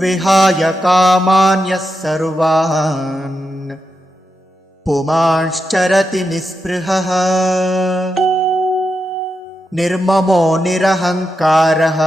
विहाय कामान्यः सर्वान् पुमांश्चरति निःस्पृहः निर्ममो निरहङ्कारः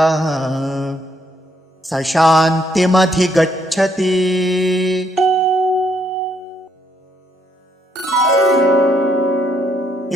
स शान्तिमधिगच्छति।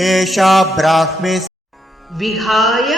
एषा ब्राह्मी विहाय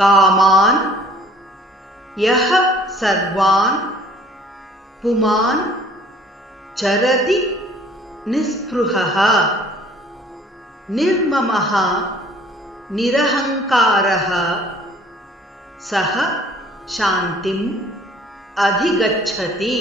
कामान् यः सर्वान् पुमान् चरति निःस्पृहः निर्ममः निरहङ्कारः सः शान्तिम् अधिगच्छति।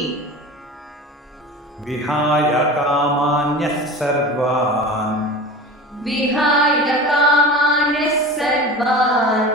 विहाय कामान्यः सर्वान्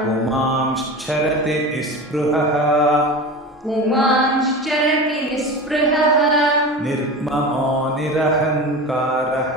पुमांश्चरति निःस्पृहः निर्ममो निरहङ्कारः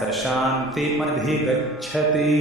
स शान्तिमधिगच्छति।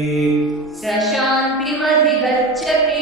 विहाय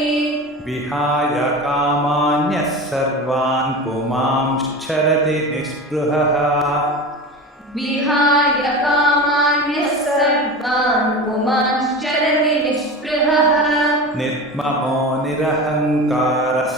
कामान्यः सर्वान् पुमांश्चरति निःस्पृहः निर्ममो निरहङ्कारः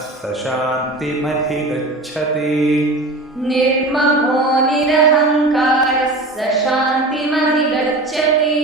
स शान्तिमधिगच्छति।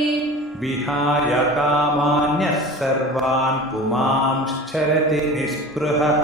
विहाय कामान्यः सर्वान् पुमांश्चरति निःस्पृहः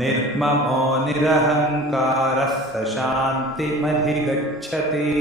निर्ममो निरहङ्कारः स शान्तिमधिगच्छति।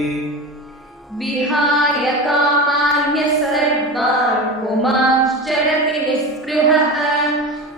विहाय कामान्यः सर्वान् पुमांश्चरति निःस्पृहः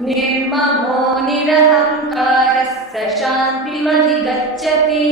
निर्ममो निरहङ्कारः स शान्तिमधिगच्छति।